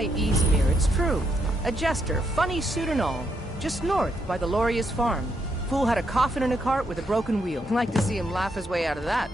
Nikolai Izmir, it's true. A jester, funny suit and all. Just north, by the Lorius farm. Fool had a coffin in a cart with a broken wheel. I'd like to see him laugh his way out of that.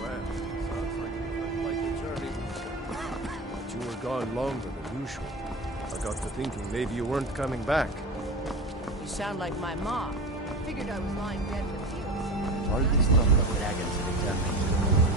Well, sounds like a journey. But you were gone longer than usual. I got to thinking maybe you weren't coming back. You sound like my mom. Figured I was lying dead in the fields. All this talk of dragons returning to the moon.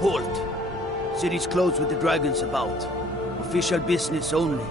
Halt! City's closed with the dragons about. Official business only.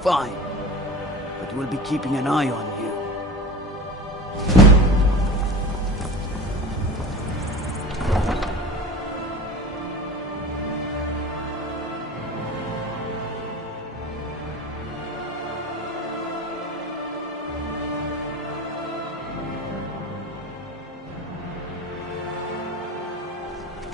Fine. But we'll be keeping an eye on you.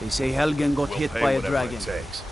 They say Helgen got hit by a dragon.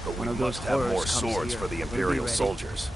But One we of those must have horrors more comes swords here. for the We'll be Imperial ready. soldiers.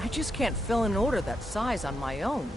I just can't fill an order that size on my own.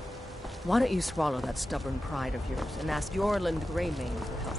Why don't you swallow that stubborn pride of yours and ask Yorland Greymane for help?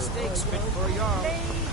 Steaks fit for a yarn.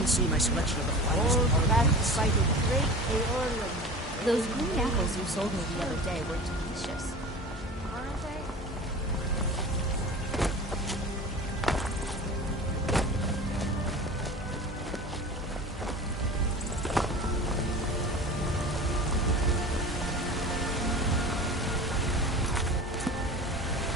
You see my selection of the finest Old quality fat meats. fighting great Aorland. Those green apples you sold me the other day were delicious. Aren't they?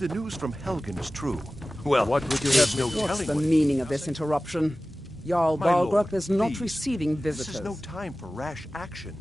the news from Helgen is true, well, What would you have no me do? What's telling the what- meaning of this interruption? Jarl My lord, Balgrup is not please. receiving visitors. This is no time for rash action.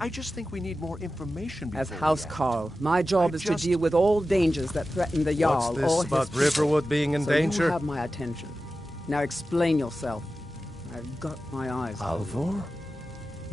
I just think we need more information before As we House act. Carl, my job I is just- to deal with all dangers that threaten the Jarl What's this or about his people. Riverwood being in So danger? you have my attention. Now explain yourself. I've got my eyes on you. Alvor?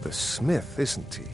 The smith, isn't he?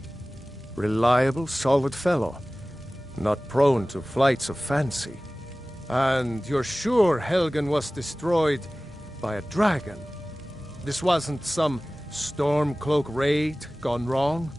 Reliable, solid fellow. Not prone to flights of fancy. And you're sure Helgen was destroyed by a dragon? This wasn't some Stormcloak raid gone wrong?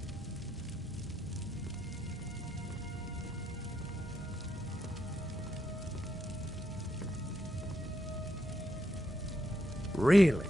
Really?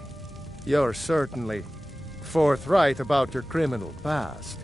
You're certainly forthright about your criminal past.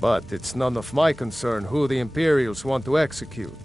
But it's none of my concern who the Imperials want to execute,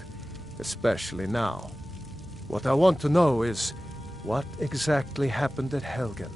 especially now. What I want to know is what exactly happened at Helgen.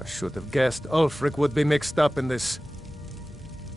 I should have guessed Ulfric would be mixed up in this.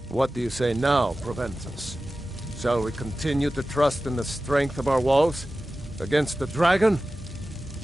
What do you say now, Proventus? Shall we continue to trust in the strength of our walls against the dragon?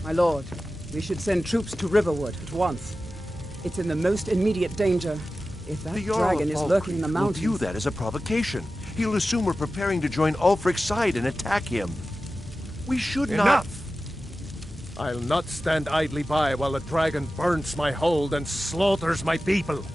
My lord, we should send troops to Riverwood at once. It's in the most immediate danger. If that The Jarl dragon of is Falkreath lurking in the will mountains... view that as a provocation. He'll assume we're preparing to join Ulfric's side and attack him. We should not... Enough! I'll not stand idly by while the dragon burns my hold and slaughters my people.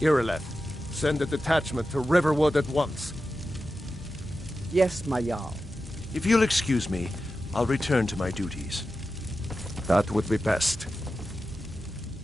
Irileth, send a detachment to Riverwood at once. Yes, my Jarl. If you'll excuse me, I'll return to my duties. That would be best.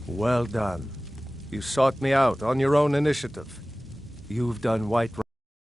Well done. You sought me out on your own initiative. You've done right,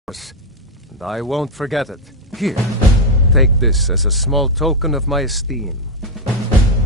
and I won't forget it. Here, take this as a small token of my esteem.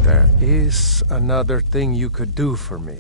There is another thing you could do for me.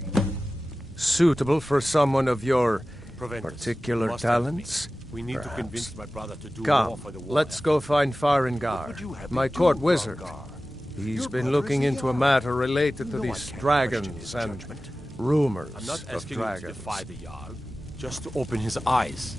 Suitable for someone of your particular talents. We need perhaps. to convince my brother to do more Come, for the war. let's go find What would you Farengar, have my me do, court wizard. Hrothgar? He's Your been brother looking is a into a Jarl. matter related to No, I these can't question dragons his and judgment. rumors I'm not of asking you to dragons. defy the Jarl, just to open his eyes.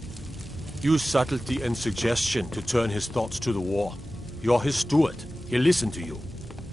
Use subtlety and suggestion to turn his thoughts to the war. You're his steward. He'll listen to you.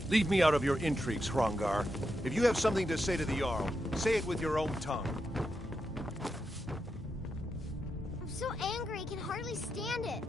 Leave me out of your intrigues, Hrothgar. If you have something to say to the Jarl, say it with your own tongue. I'm so angry I can hardly stand it.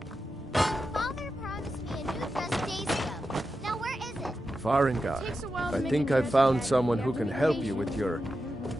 Father promised me a new dress days ago. Now where is it? Farengar, Takes a while to I make think a I dress found yet. someone You who have can to help be you with your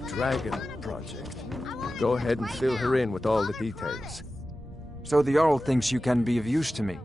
dragon project. Go Go ahead and fill her in with all the details. So the Jarl thinks you can be of use to me.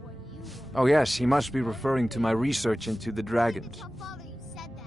Oh yes, he must be referring to my research into the dragons.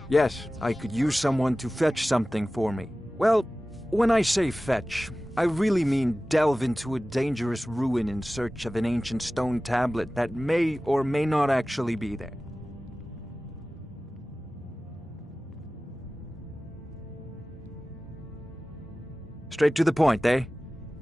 Yes, I could use someone to fetch something for me. Well, when I say fetch, I really mean delve into a dangerous ruin in search of an ancient stone tablet that may or may not actually be there. Straight to the point, eh?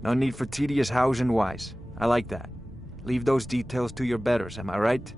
No need for tedious hows and whys. I like that. Leave those details to your betters, am I right?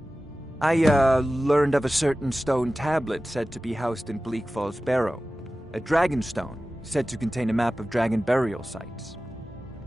I, learned of a certain stone tablet said to be housed in Bleak Falls Barrow. A dragon stone, said to contain a map of dragon burial sites.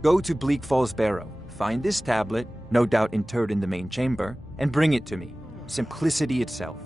Go to Bleak Falls Barrow, find this tablet, no doubt interred in the main chamber, and bring it to me. Simplicity itself.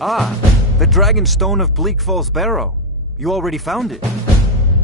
Ah, the Dragon Stone of Bleak Falls Barrow. You already found it.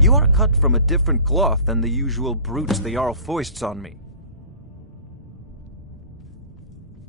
You are cut from a different cloth than the usual brutes the Jarl foists on me.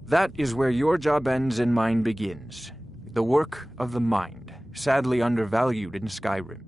That is where your job ends and mine begins. The work of the mind, sadly undervalued in Skyrim.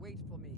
Wait for me.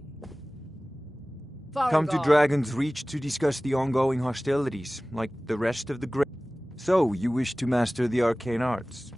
Come to Farengar. Dragon's Reach to discuss the ongoing hostilities, like the rest of the Great. So, you wish to master the arcane arts?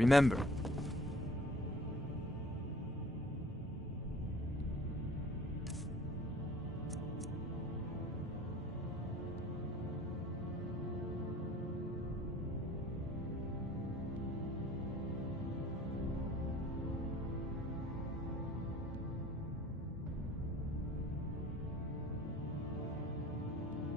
Remember.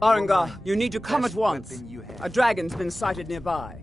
Arengar, you need to come at once. A dragon's been sighted nearby.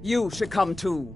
You should come too.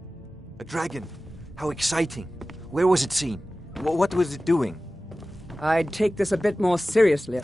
A dragon? How exciting. Where was it seen? What was it doing? I'd take this a bit more seriously.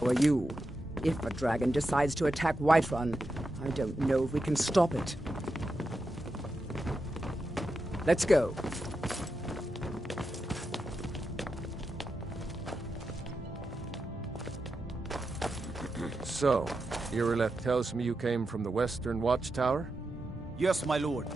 Or you. If a dragon decides to attack Whiterun, I don't know if we can stop it. Let's go. So, Irileth tells me you came from the Western Watchtower? Yes, my lord.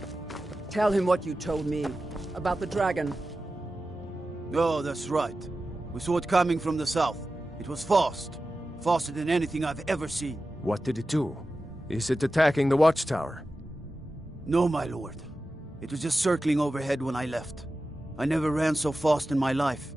Tell him what you told me about the dragon. Oh, that's right. We saw it coming from the south. It was fast. Faster than anything I've ever seen. What did it do? Is it attacking the Watchtower? No, my lord. It was just circling overhead when I left. I never ran so fast in my life.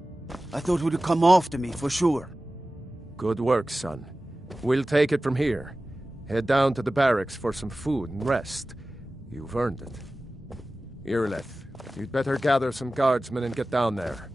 I thought it would come after me, for sure. Good work, son. We'll take it from here. Head down to the barracks for some food and rest. You've earned it. Irileth, you'd better gather some guardsmen and get down there.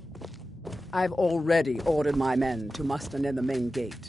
I've already ordered my men to muster near the main gate.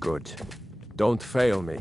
Good. Don't fail me.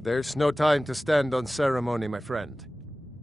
There's no time to stand on ceremony, my friend.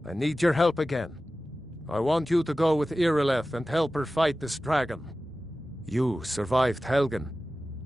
I need your help again. I want you to go with Irileth and help her fight this dragon. You survived Helgen,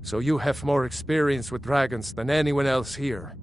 so you have more experience with dragons than anyone else here.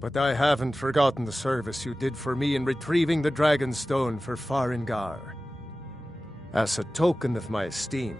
But I haven't forgotten the service you did for me in retrieving the Dragon Stone for Farengar. As a token of my esteem,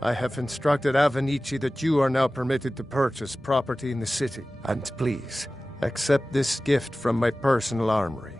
I have instructed Avenici that you are now permitted to purchase property in the city. And please, accept this gift from my personal armory.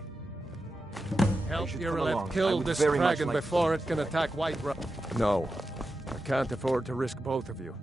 Help Irileth kill this dragon before it can attack Whiterun. No, I can't afford to risk both of you.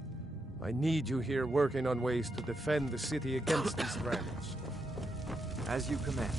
I need you here working on ways to defend the city against these dragons. As you command.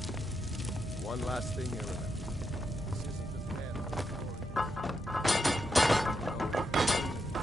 One last thing, Irileth.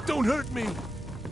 Don't hurt me!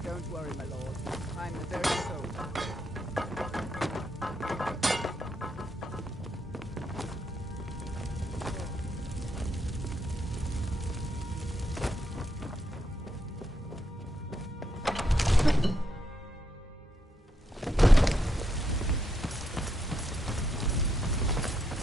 Don't worry, my lord. I'm the very soul.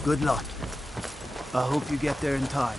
Good luck. I hope you get there in time.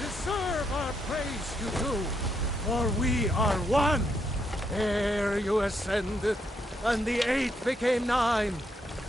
Deserve our praise, you do, for we are one. Ere you ascended, and the 8 became 9,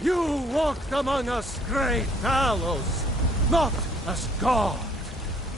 you walked among us, great Talos, not as God,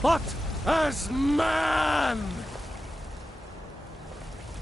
but as man.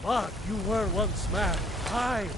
But you were once man, aye,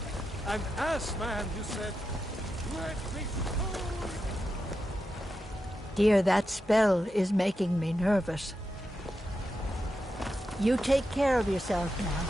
and as man you said, let me go. Dear, that spell is making me nervous. You take care of yourself now.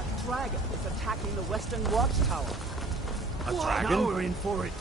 A dragon is attacking the Western Watchtower. A dragon? Now we're in for it.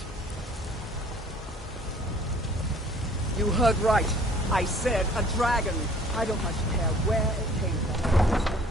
You heard right. I said a dragon. I don't much care where it came from.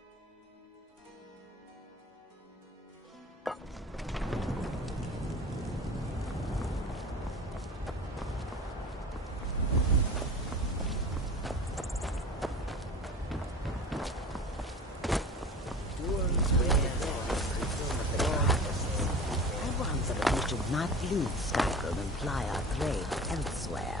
Please circle and ply our trade elsewhere.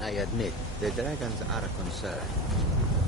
I admit, the dragons are a concern.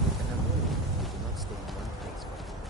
We can avoid it if we do not stay in one place for too long.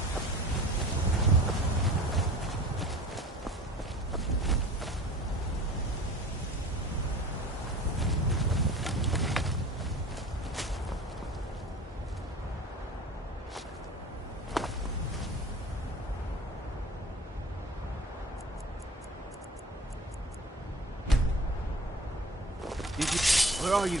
Where are you?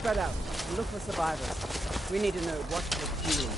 Spread out and look for survivors. We need to know what we're doing.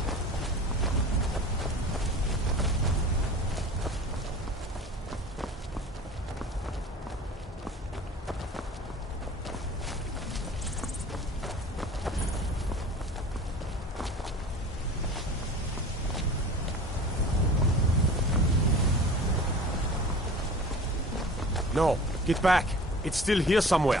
No, get back. It's still here somewhere.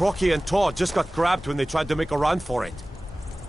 Rocky and Tor just got grabbed when they tried to make a run for it.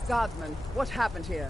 Guardsman, what happened here?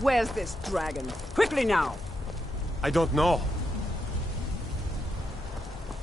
Where's this dragon? Quickly now! I don't know.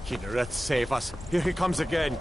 Kinneret, save us. Here he comes again.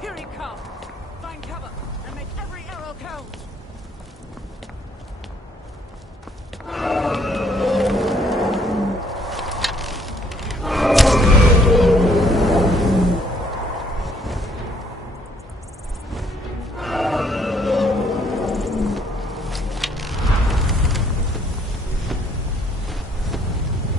Here he comes! Find cover and make every arrow count!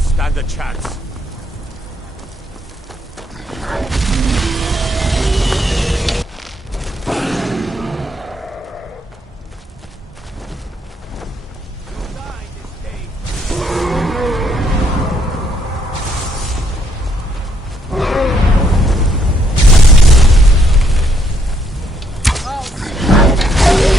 Stand a chance.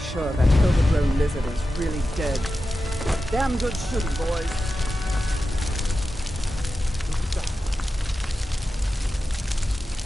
sure that overgrown lizard is really dead. Damn good shooting, boys.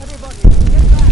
Everybody, get back!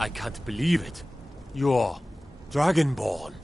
I can't believe it. You're Dragonborn.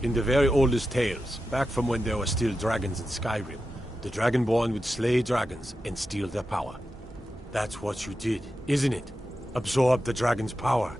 In the very oldest tales, back from when there were still dragons in Skyrim, the Dragonborn would slay dragons and steal their power. That's what you did, isn't it? Absorb the dragon's power.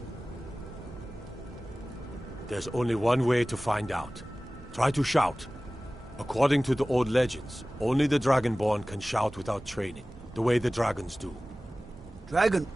There's only one way to find out. Try to shout. According to the old legends, only the Dragonborn can shout without training, the way the dragons do. Dragon?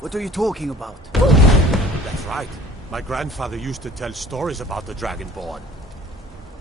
What are you talking about? That's right. My grandfather used to tell stories about the Dragonborn.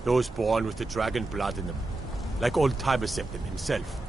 Those born with the dragon blood in them. Like old Tiber Septim himself.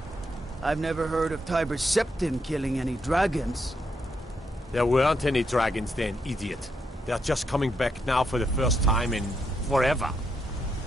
I've never heard of Tiber Septim killing any dragons. There weren't any dragons then, idiot. They're just coming back now for the first time in forever.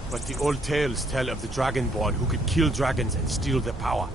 But the old tales tell of the Dragonborn who could kill dragons and steal their power.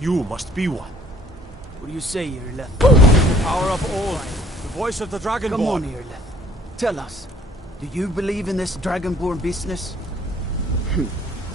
You must be one. What do you say, Irleth? The power of all. The voice of the Dragonborn. Come on, Irleth. Tell us. Do you believe in this Dragonborn business?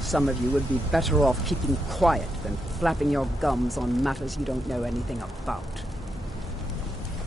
Some of you would be better off keeping quiet than flapping your gums on matters you don't know anything about.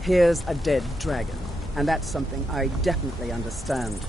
Here's a dead dragon, and that's something I definitely understand.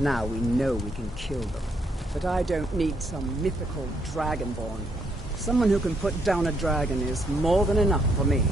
Now we know we can kill them. But I don't need some mythical Dragonborn. Someone who can put down a dragon is more than enough for me.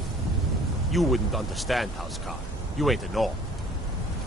You wouldn't understand, Housecar. You ain't a Norm.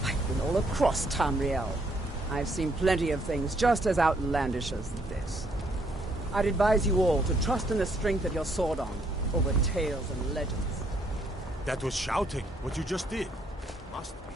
I've been all across Tamriel. I've seen plenty of things just as outlandish as this. I'd advise you all to trust in the strength of your sword arm over tales and legends. That was shouting, what you just did. Must be.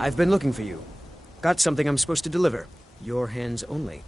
I've been looking for you. Got something I'm supposed to deliver. Your hands only.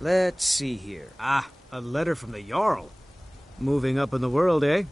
Let's see here. Ah, a letter from the Jarl. Moving up in the world, eh?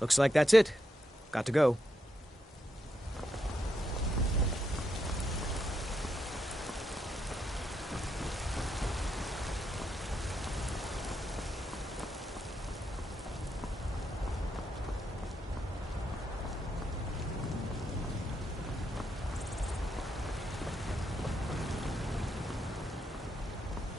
Looks like that's it. Got to go.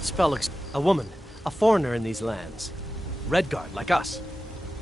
Spellix, a woman, a foreigner in these lands. Redguard, like us.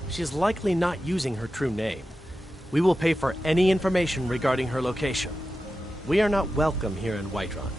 She is likely not using her true name. We will pay for any information regarding her location. We are not welcome here in Whiterun.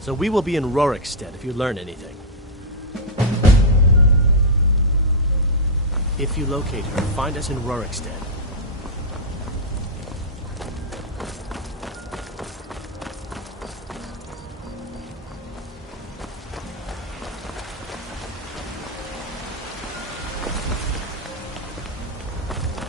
So we will be in Rorikstead if you learn anything. If you locate her, find us in Rorikstead.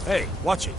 Hey, watch it.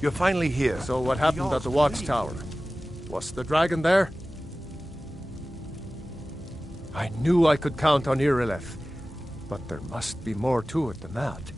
You're finally here. So what happened at the watchtower? Was the dragon there? I knew I could count on Irileth, but there must be more to it than that.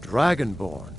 Dragonborn?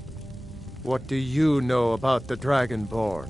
What do you know about the Dragonborn?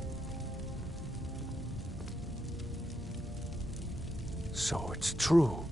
So it's true.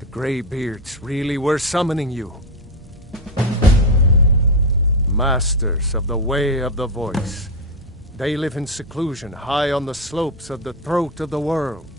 The Greybeards really were summoning you. Masters of the Way of the Voice. They live in seclusion high on the slopes of the throat of the world.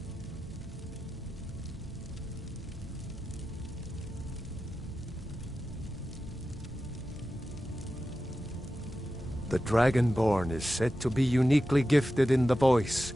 The Dragonborn is said to be uniquely gifted in the voice,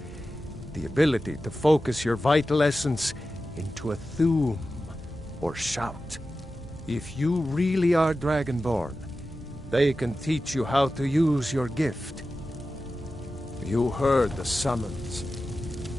the ability to focus your vital essence into a thum, or shout. If you really are Dragonborn, they can teach you how to use your gift. You heard the summons.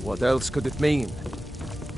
What else could it mean?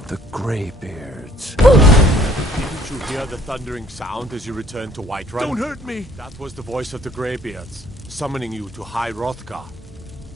The Greybeards. Didn't you hear the thundering sound as you returned to Whiterun? Don't hurt me! That was the voice of the Greybeards, summoning you to High Hrothgar.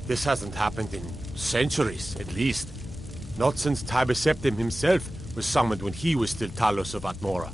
This hasn't happened in centuries, at least. Not since Tiber Septim himself was summoned when he was still Talos of Atmora.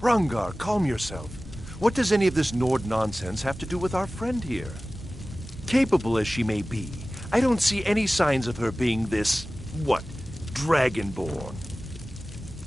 Rangar, calm yourself. What does any of this Nord nonsense have to do with our friend here? Capable as she may be, I don't see any signs of her being this, Dragonborn.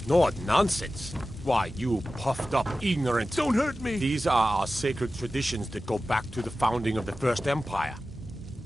Nord nonsense? Why, you puffed up ignorant... Don't hurt me! These are our sacred traditions that go back to the founding of the First Empire.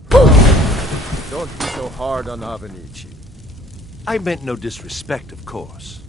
Don't be so hard on Avenici. I meant no disrespect, of course.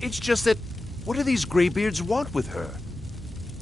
It's just that, what do these Greybeards want with her?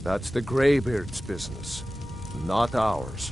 That's the Greybeards' business, not ours.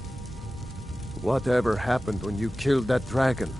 Whatever happened when you killed that dragon,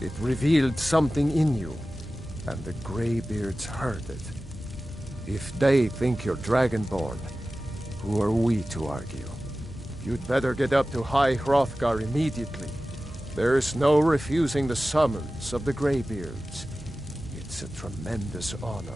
it revealed something in you, and the Greybeards heard it. If they think you're Dragonborn, who are we to argue? You'd better get up to High Hrothgar immediately. There's no refusing the summons of the Greybeards. It's a tremendous honor.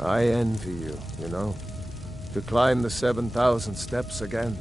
I envy you, you know, to climb the 7,000 steps again.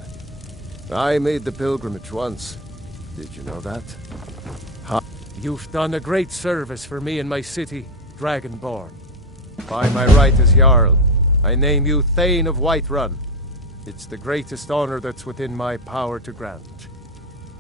I made the pilgrimage once. Did you know that? You've done a great service for me and my city, Dragonborn. By my right as Jarl, I name you Thane of Whiterun. It's the greatest honor that's within my power to grant.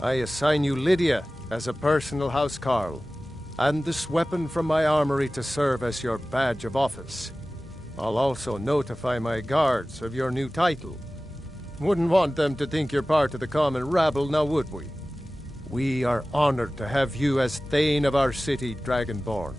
I assign you Lydia as a personal housecarl, and this weapon from my armory to serve as your badge of office. I'll also notify my guards of your new title. Wouldn't want them to think you're part of the common rabble, now would we? We are honored to have you as Thane of our city, Dragonborn.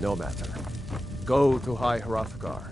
No matter. Go to High Hrothgar.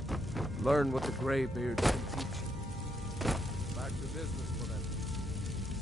Learn what the Greybeards can teach you. Back to business for them.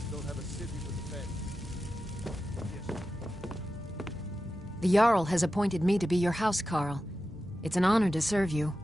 Still have a city to defend. The Jarl has appointed me to be your housecarl. It's an honor to serve you.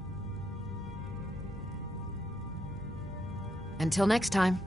Until next time.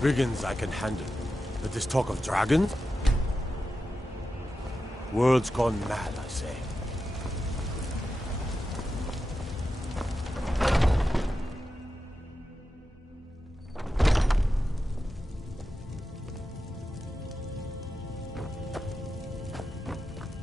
Brigands I can handle, but this talk of dragons? World's gone mad, I say.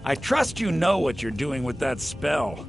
I trust you know what you're doing with that spell.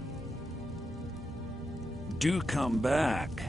Do come back.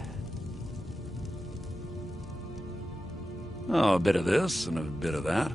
Oh, a bit of this and a bit of that.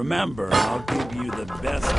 Remember, I'll give you the best.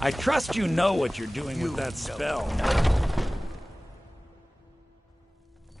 I trust you know what you're doing with that spell.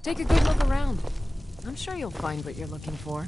Take a good look around. I'm sure you'll find what you're looking for.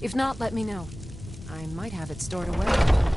If not, let me know. I might have it stored away.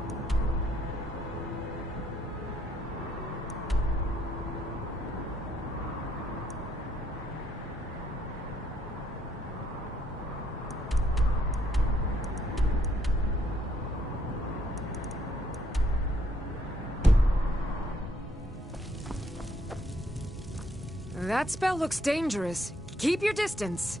That spell looks dangerous. Keep your distance.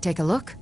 Take a look.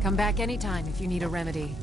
Come back anytime if you need a remedy.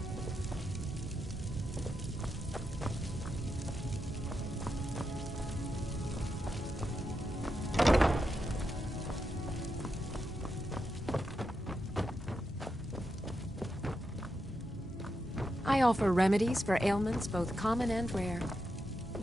I offer remedies for ailments both common and rare.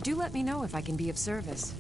Do let me know if I can be of service.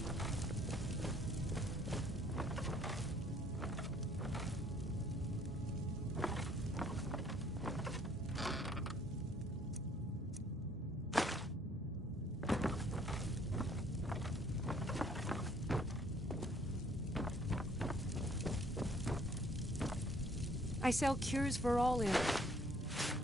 I sell cures for all ills,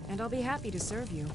and I'll be happy to serve you.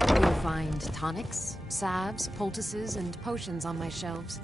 You'll find tonics, salves, poultices, and potions on my shelves.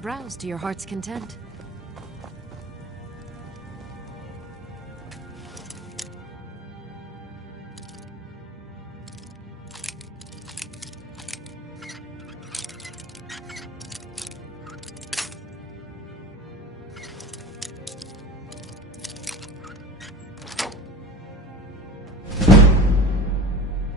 Browse to your heart's content.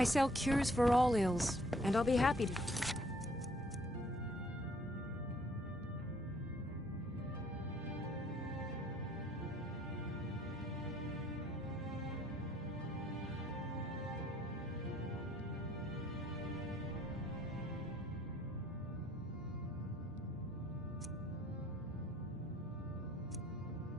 I sell cures for all ills, and I'll be happy to...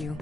you.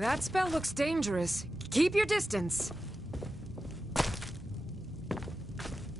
That spell looks dangerous. Keep your distance.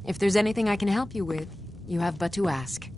If there's anything I can help you with, you have but to ask.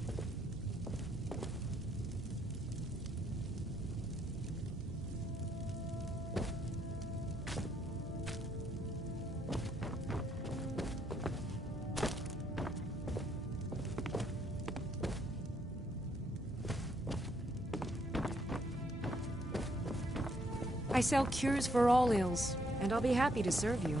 I sell cures for all ills, and I'll be happy to serve you.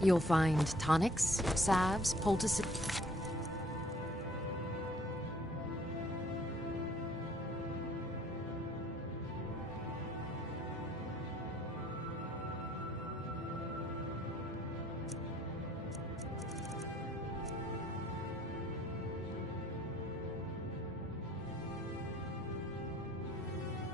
You'll find tonics, salves, poultices...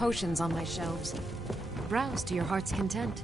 potions on my shelves. Browse to your heart's content.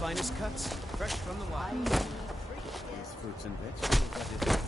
Finest cuts, fresh from the wild. These fruits and vegetables that is.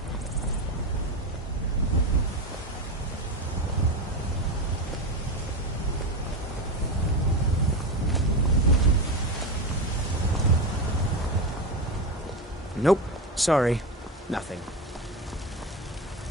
Nope. Sorry. Nothing.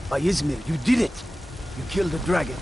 Izmir, you did it! You killed the dragon.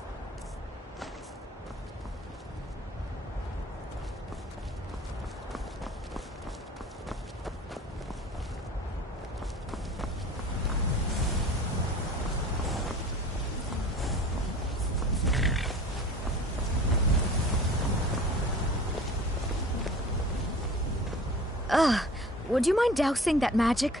Would you mind dousing that magic?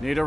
Need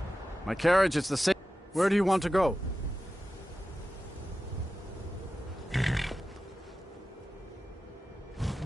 my carriage is the same. Where do you want to go?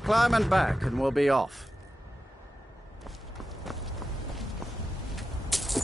Climb and back, and we'll be off.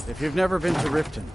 If you've never been to Riften,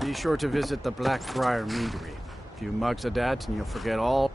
be sure to visit the Blackbriar Meadery. A few mugs of that, and you'll forget all.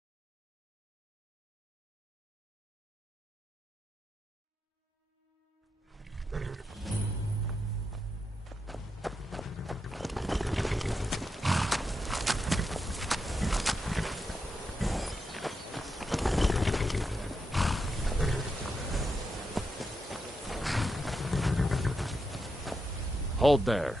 Hold there.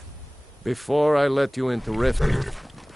Before I let you into Riften,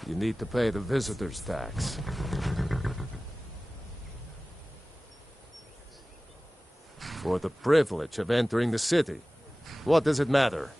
you need to pay the visitor's tax. For the privilege of entering the city. What does it matter?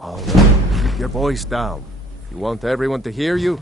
All right, keep your voice down. You want everyone to hear you?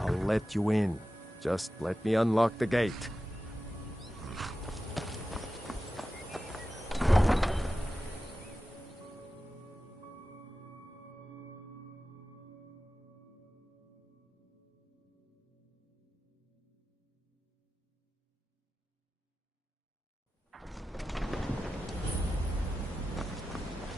I'll let you in. Just let me unlock the gate.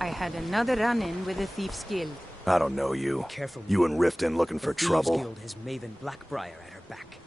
I had another run-in with the Thieves' Guild. I don't know you. Careful. You and Riften looking for trouble? The Thieves' Guild has Maven Blackbriar at her back.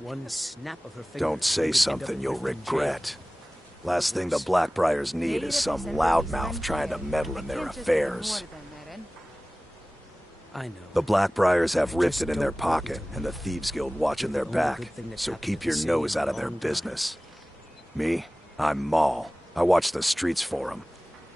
One snap of her finger. Don't say something you'll regret. Last thing the Blackbriars need is some loudmouth trying to meddle in their affairs. I know. The Blackbriars have Riften in don't their want pocket, and the Thieves Guild watching their back, so keep your nose out of their business. Me? I'm Maul. I watch the streets for 'em.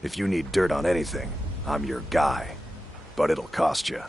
If you need dirt on anything, I'm your guy. But it'll cost you.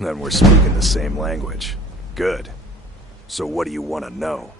Then we're speaking the same language. Good. So what do you want to know?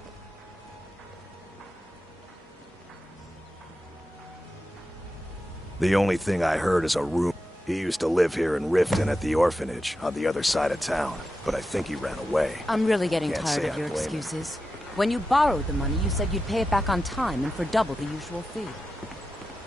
The only thing I heard is a rumor. He used to live here in Riften at the orphanage on the other side of town, but I think he ran away. I'm really getting Can't tired say of I your blame him. excuses. When you borrowed the money, you said you'd pay it back on time and for double the usual fee.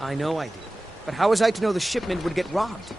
I know I did. But how was I to know the shipment would get robbed?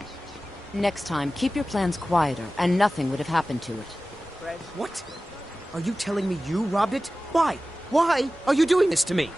Next time, keep your plans quieter, and nothing would have happened to it. What? Are you telling me you robbed it? Why? Why are you doing this to me?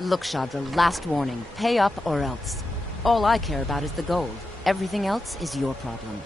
Look, Shadra, last warning. Pay up or else. All I care about is the gold. Everything else is your problem.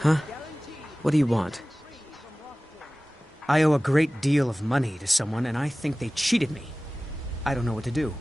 Huh? What do you want? I owe a great deal of money to someone, and I think they cheated me. I don't know what to do.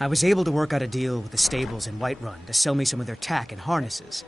I was able to work out a deal with the stables in Whiterun to sell me some of their tack and harnesses.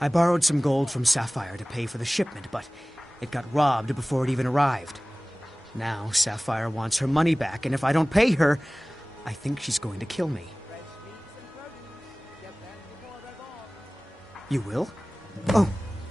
I borrowed some gold from Sapphire to pay for the shipment, but it got robbed before it even arrived. Now Sapphire wants her money back, and if I don't pay her, I think she's going to kill me. You will? Oh,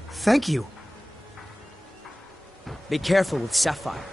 thank you. Be careful with Sapphire.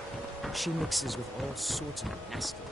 She mixes with all sorts of nasty.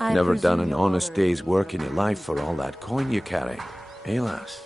Never done an honest day's work in your life for all that coin you carry, eh, lass?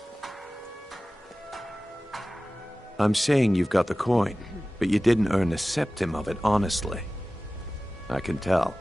I'm saying you've got the coin, but you didn't earn a septim of it honestly. I can tell.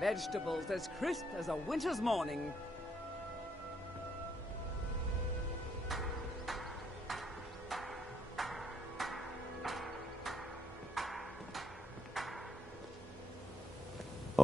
Vegetables as crisp as a winter's morning.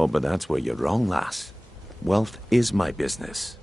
Oh, but that's where you're wrong, lass. Wealth is my business.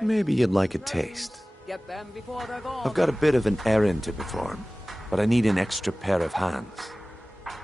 Maybe you'd like a taste. Get them before they're gone. I've got a bit of an errand to perform, but I need an extra pair of hands.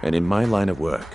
And in my line of work,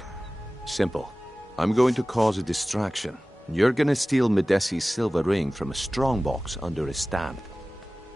simple. I'm going to cause a distraction. You're gonna steal Medesi's silver ring from a strongbox under a stand.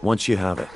Once you have it,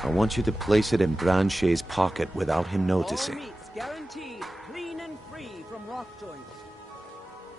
I want you to place it in Branche's pocket without him noticing. All meats guaranteed clean and free from rock joints.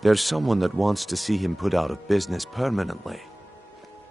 There's someone that wants to see him put out of business permanently.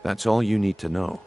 That's all you need to know.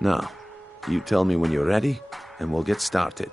Now, you tell me when you're ready, and we'll get started.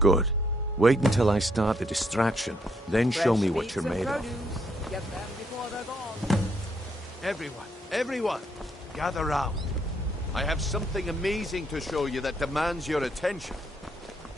Good. Wait until I start the distraction, then show me what you're made of. Get them before they're gone. Everyone, gather round. I have something amazing to show you that demands your attention.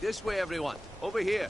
This way, everyone. Over here.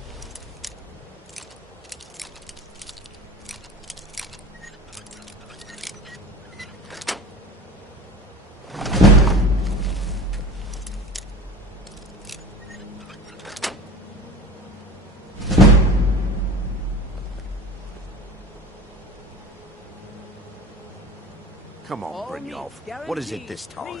Come on, Brynjolf. What is it this time?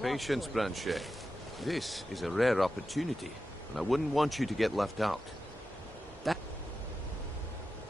Patience, Branche. This is a rare opportunity, and I wouldn't want you to get left out.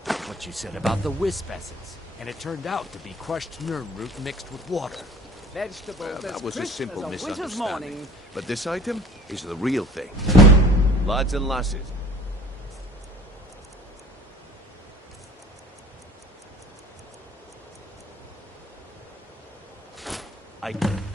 What you said about the wisp essence, and it turned out to be crushed nerm root mixed with water. Vegetables That as was a crisp simple as a winter's misunderstanding. morning. But this item is the real thing. Lads and lasses,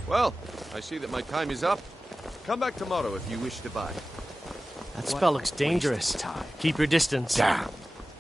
well, I see that my time is up. Come back tomorrow if you wish to buy. That spell looks dangerous. Keep your distance. Damn.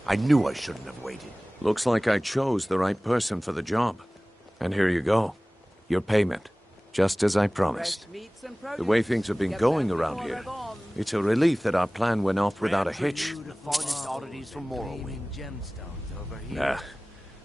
I knew I shouldn't have waited. Looks like I chose the right person for the job. And here you go. Your payment. Just as I promised. The way things have been going around here, it's a relief that our plan went off without a hitch. Nah.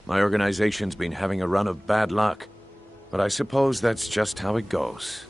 My organization's been having a run of bad luck. But I suppose that's just how it goes.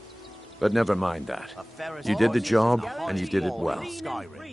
But never mind that. You did the job, and you did it well.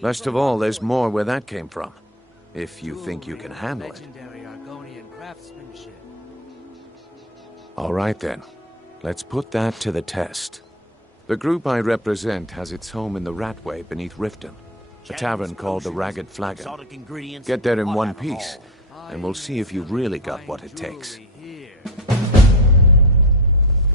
Best of all, there's more where that came from. If you think you can handle it. Legendary Argonian craftsmanship. All right then. Let's put that to the test. The group I represent has its home in the Ratway beneath Riften, a tavern called the Ragged Flagon. Get there in one piece, and we'll see if you've really got what it takes.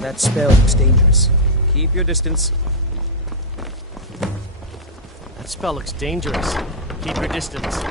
That spell looks dangerous. Keep your distance. That spell looks dangerous. Keep your distance.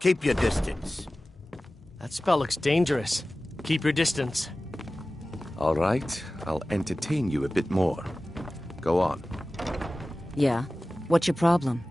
Keep your distance. That spell looks dangerous. Keep your distance. All right, I'll entertain you a bit more. Go on. Yeah? What's your problem?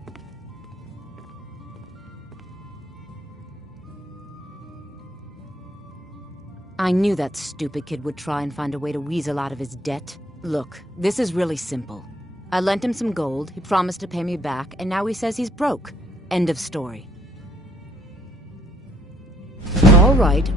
I knew that stupid kid would try and find a way to weasel out of his debt. Look, this is really simple. I lent him some gold, he promised to pay me back, and now he says he's broke. End of story.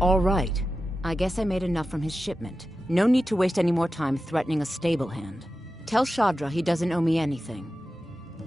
All right. I guess I made enough from his shipment. No need to waste any more time threatening a stable hand. Tell Shadra he doesn't owe me anything.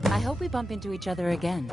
I hope we bump into each other again.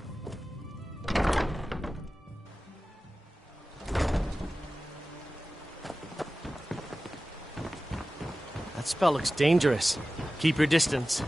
That spell looks dangerous. Keep your distance.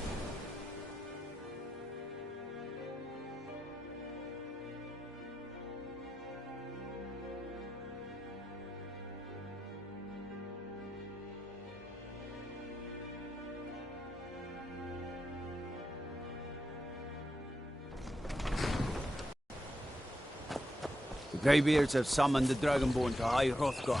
The Greybeards have summoned the Dragonborn to High Hrothgar.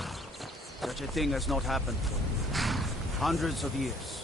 Such a thing has not happened for hundreds of years.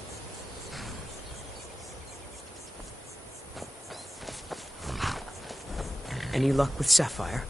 Any luck with Sapphire?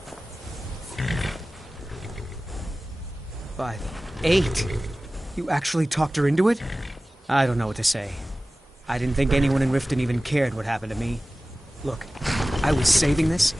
5, 8. You actually talked her into it? I don't know what to say. I didn't think anyone in Riften even cared what happened to me. Look, I was saving this,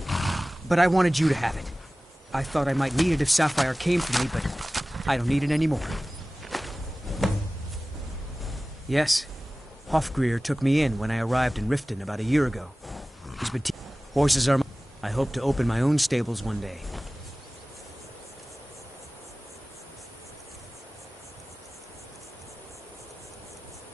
but I wanted you to have it. I thought I might need it if Sapphire came for me, but I don't need it anymore. Yes, Hofgrir took me in when I arrived in Riften about a year ago. Horses are... I hope to open my own stables one day.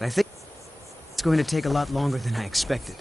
I think it's going to take a lot longer than I expected.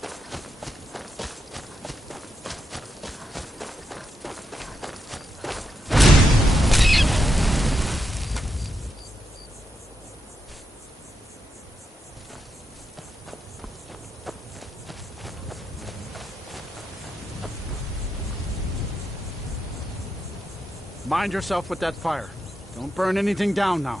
Mind yourself with that fire. Don't burn anything down now.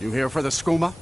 You here for the skooma?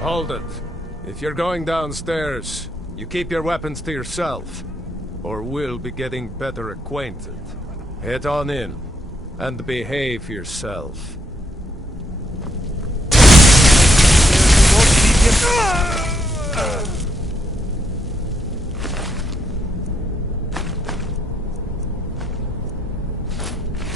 Hold it. If you're going downstairs, you keep your weapons to yourself, or we'll be getting better acquainted. Head on in, and behave yourself.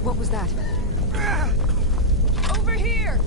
What was that? Over here!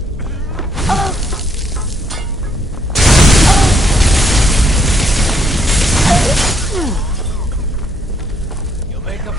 You'll make the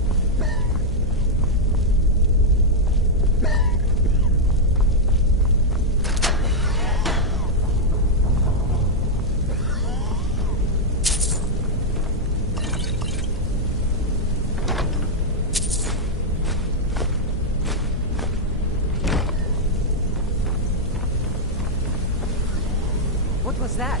What was that?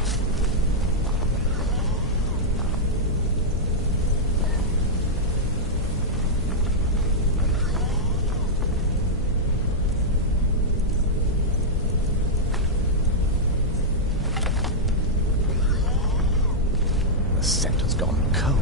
The scent has gone cold.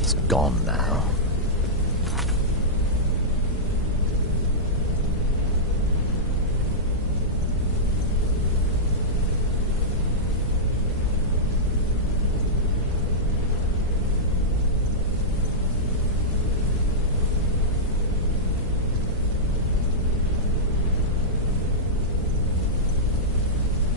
It's gone now.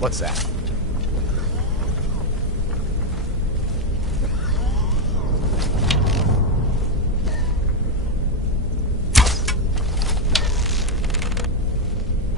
What's that?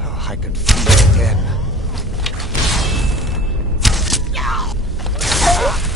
Oh, I could feel it again.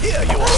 Here you are!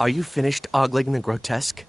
Are you finished ogling the grotesque?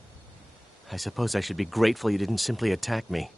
I suppose I should be grateful you didn't simply attack me.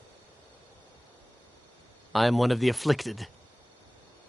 I am one of the afflicted.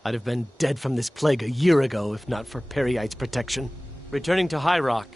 I'd have been dead from this plague a year ago if not for Periite's protection. Returning to High Rock,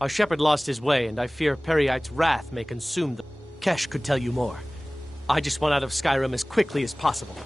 our shepherd lost his way, and I fear Periite's wrath may consume the... Kesh could tell you more. I just want out of Skyrim as quickly as possible.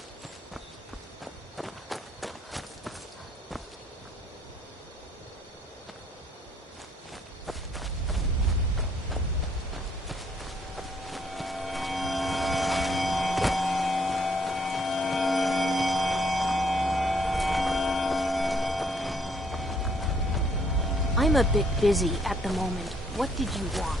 I'm a bit busy at the moment. What did you want?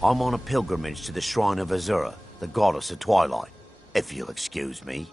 I'm on a pilgrimage to the shrine of Azura, the goddess of twilight, if you'll excuse me.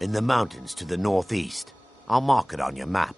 In the mountains to the northeast. I'll mark it on your map.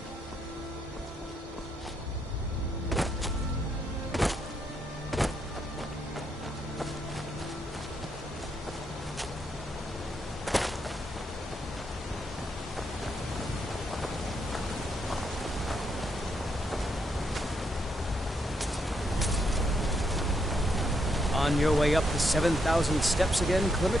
On your way up the 7,000 steps again, Clement?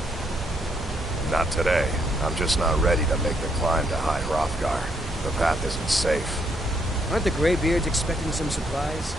Not today. I'm just not ready to make the climb to High Hrothgar. The path isn't safe. Aren't the Greybeards expecting some surprise?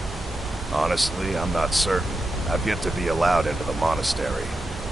Honestly, I'm not certain. I've yet to be allowed into the monastery.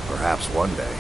Perhaps one day.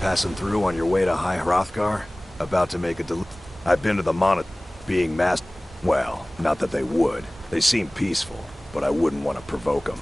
Passing through on your way to High Hrothgar? About to make a I've been to the monastery being masked. Well, not that they would. They seem peaceful, but I wouldn't want to provoke them.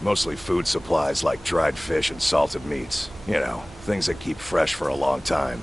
Mostly food supplies like dried fish and salted meats. You know, things that keep fresh for a long time.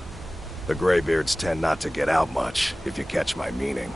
The Greybeards tend not to get out much, if you catch my meaning.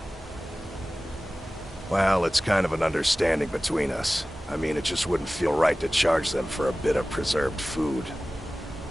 Well, it's kind of an understanding between us. I mean, it just wouldn't feel right to charge them for a bit of preserved food.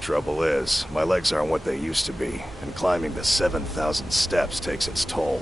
Trouble is, my legs aren't what they used to be, and climbing the 7,000 steps takes its toll.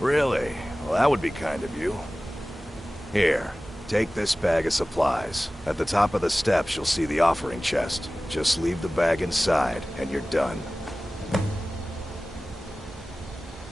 Really? Well, that would be kind of you. Here, take this bag of supplies. At the top of the steps, you'll see the offering chest. Just leave the bag inside, and you're done.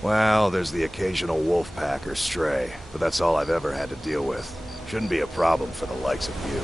Well, there's the occasional wolf pack or stray, but that's all I've ever had to deal with. Shouldn't be a problem for the likes of you.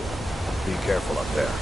Be careful up there.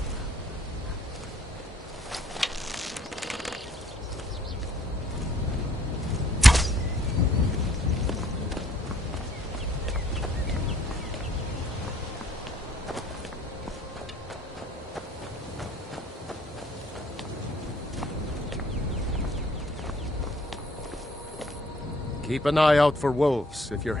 Keep an eye out for wolves if you're...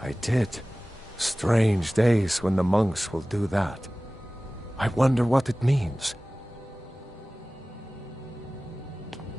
I did. Strange days when the monks will do that. I wonder what it means.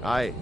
Aye.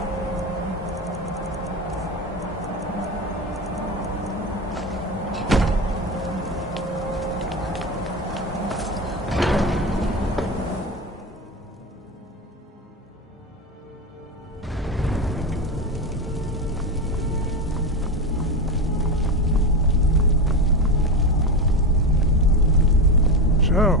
So,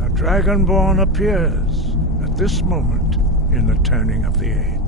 a Dragonborn appears at this moment in the turning of the age.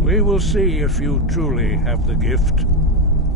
We will see if you truly have the gift.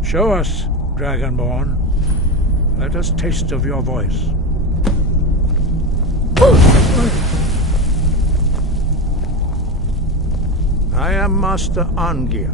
Show us, Dragonborn. Let us taste of your voice. I am Master Angia.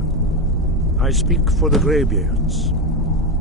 I speak for the Greybeards.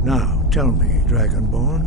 Now, tell me, Dragonborn,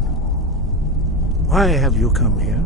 why have you come here?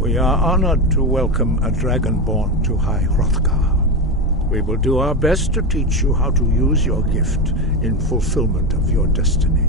We are honored to welcome a Dragonborn to High Hrothgar. We will do our best to teach you how to use your gift in fulfillment of your destiny.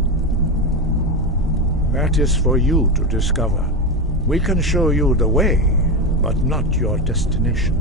That is for you to discover. We can show you the way, but not your destination.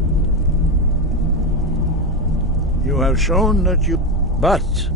You have shown that you... But,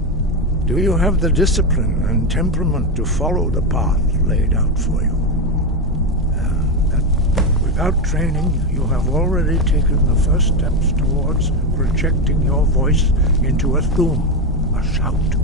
do you have the discipline and temperament to follow the path laid out for you? Without training, you have already taken the first steps towards projecting your voice into a thum, a shout.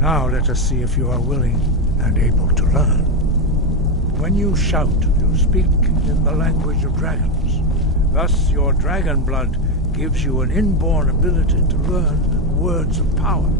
Now let us see if you are willing and able to learn. When you shout, you speak in the language of dragons. Thus, your dragon blood gives you an inborn ability to learn words of power.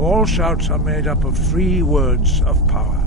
All shouts are made up of 3 words of power.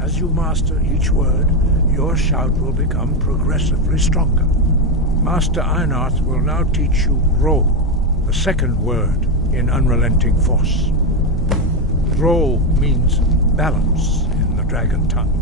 As you master each word, your shout will become progressively stronger. Master Einarth will now teach you Ro, the second word in Unrelenting Force. Ro means balance in the dragon tongue.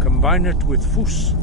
Combine it with Fus,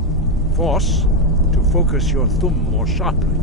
force, to focus your thumb more sharply.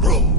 Ro!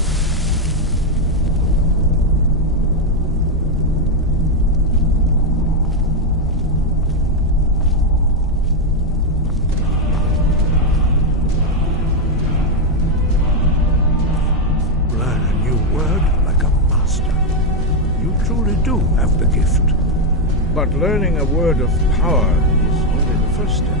But learning a word of power is only the first step.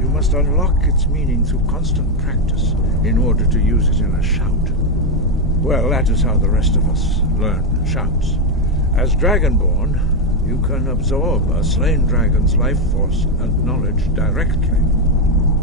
You must unlock its meaning through constant practice in order to use it in a shout. Well, that is how the rest of us learn shouts. As Dragonborn, you can absorb a slain dragon's life force and knowledge directly.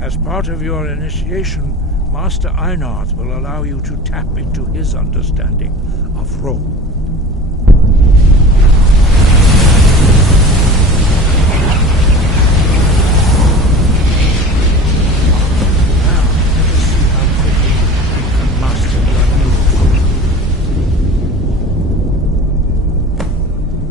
As part of your initiation, Master Einarth will allow you to tap into his understanding of Ro.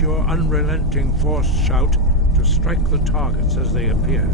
Your unrelenting force shout to strike the targets as they appear.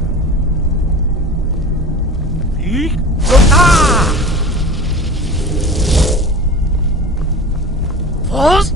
Force!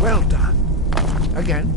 Well done. Again.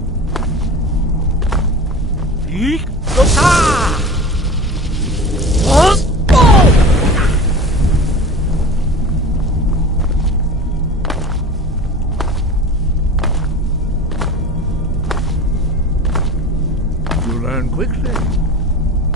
You learn quickly.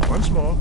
Once more.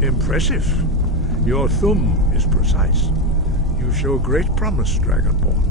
Impressive. Your thumb is precise. You show great promise, Dragonborn.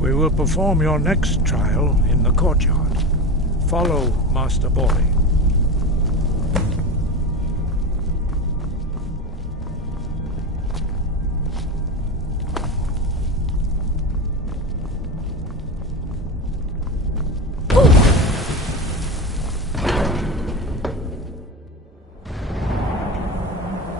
We will perform your next trial in the courtyard. Follow Master Boy.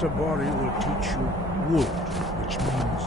Master Bori will teach you wood, which means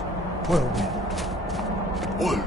whirlwind. Wood.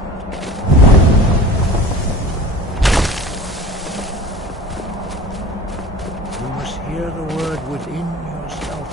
You must hear the word within yourself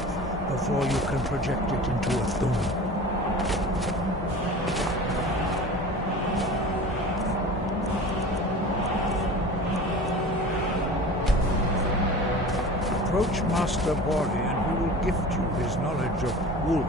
before you can project it into a thum. Approach Master Bori and he will gift you his knowledge of wood.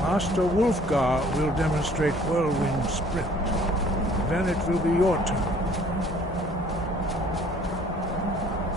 Master Wulfgar will demonstrate whirlwind sprint. Then it will be your turn.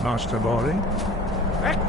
Master Bori. X.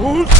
Wolf.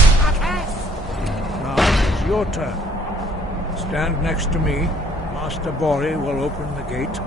Now it's your turn. Stand next to me. Master Bori will open the gate.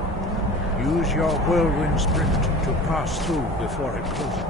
Use your whirlwind sprint to pass through before it closes.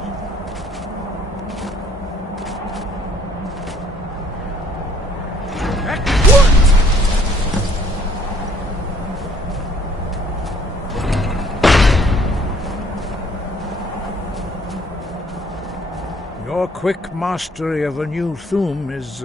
Your quick mastery of a new Thum is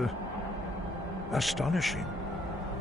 astonishing.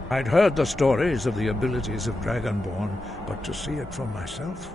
I'd heard the stories of the abilities of Dragonborn, but to see it for myself.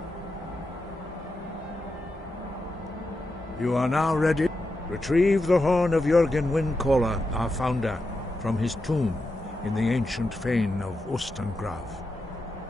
You are now ready. Retrieve the horn of Jürgen Windcaller, our founder, from his tomb in the ancient fane of Ustengrav.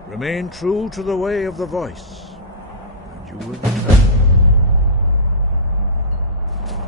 Remain true to the way of the voice, and you will return.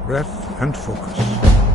Breath and focus.